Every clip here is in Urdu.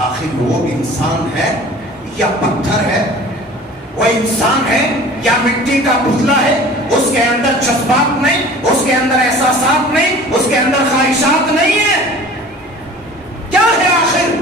آخر وہ انسان ہے یا پتھر ہے؟ وہ انسان ہے یا مٹی کا پتلا ہے؟ اس کے اندر جذبات نہیں، اس کے اندر احساسات نہیں، اس کے اندر خواہشات نہیں ہے؟ کیا ہے آخر؟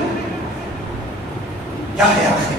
کیا ہے آخر؟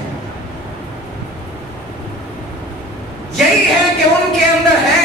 یہی ہے کہ ان کے اندر ہے،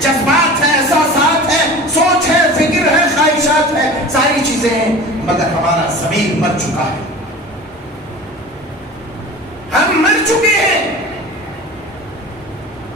جذبات ہے، احساسات ہے، سوچ ہے، فکر ہے، خواہشات ہے، ساری چیزیں ہیں، مگر ہمارا ضمیر مر چکا ہے، ہم مر چکے ہیں۔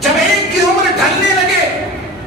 جب ایک کی عمر ڈھلنے لگے،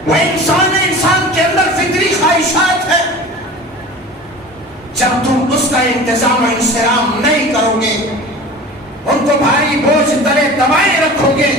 وہ انسان کے اندر فطری خواہشات ہے، جب تم اس کا انتظام و انصرام نہیں کرو گے، ان کو بھاری بوجھ تلے دبائے رکھو گے،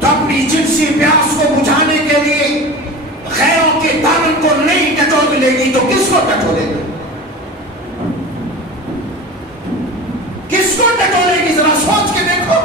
تو اپنی جنسی پیاس کو بجھانے کے لیے غیروں کے دامن کو نہیں ٹٹول لے گی تو کس کو ٹٹولے گی؟ کس کو ٹٹولے گی؟ ذرا سوچ کے دیکھو۔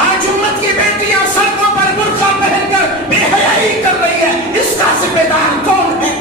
آج امت کی بیٹیاں سڑکوں پر برقع پہن کر بے حیائی کر رہی ہے، اس کا ذمہ دار کون ہے؟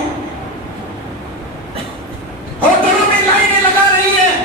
ہوٹلوں میں لائنیں لگا رہی ہیں،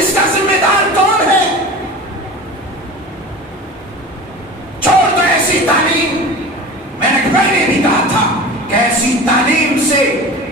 اس کا ذمہ دار کون ہے؟ چھوڑ دو ایسی تعلیم، میں نے پہلے بھی کہا تھا کہ ایسی تعلیم سے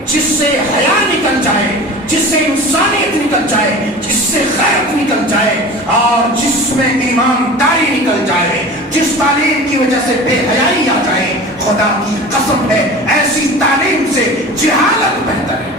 جس سے حیا نکل جائے، جس سے انسانیت نکل جائے، جس سے غیرت نکل جائے اور جس میں ایمانداری نکل جائے، جس تعلیم کی وجہ سے بے حیائی آ جائے، خدا کی قسم ہے ایسی تعلیم سے جہالت بہتر ہے۔